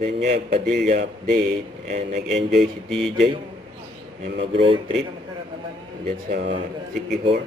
Then you have Padilla update and nag-enjoy si DJ ay mag-road trip dyan sa Siquijor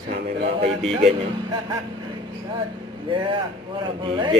kasama yung mga kaibigan niya. DJ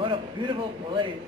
What a beautiful place.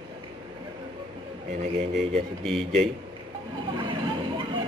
ay nag-enjoy dyan si DJ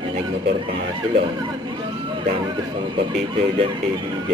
ay nagmotor pa nga sila. Dami gustong pa-picture dyan kay DJ.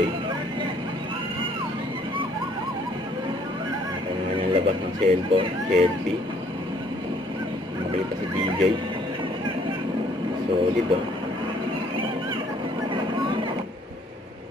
Ito naman yung labas ng cellphone, selfie. Makita si DJ. Solid oh.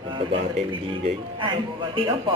Nagpabate ni DJ. Ay, PO po.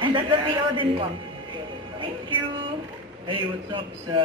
And that's the PO din po. Thank you. Hey, what's up sa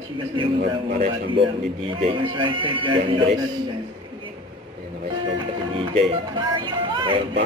Chicas de Yung Una? pares ng buhok ni DJ. Always ride safe, guys. Yung God dress. bless you guys. Ayan, nakasmile pa si DJ. Kaya pa,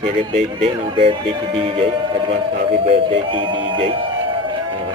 celebrate day ng birthday si DJ. Advance happy birthday to DJ.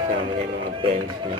Kasama niya yung mga friends niya.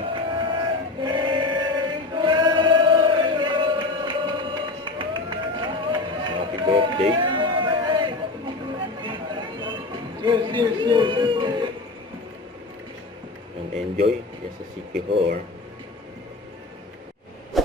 Happy birthday. Cheers. And enjoy just sa Siquijor.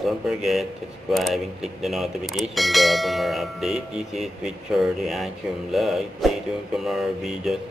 Don't forget to subscribe and click the notification bell for more updates. This is Richard Reaction Live. Stay tuned for more videos.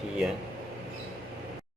See ya.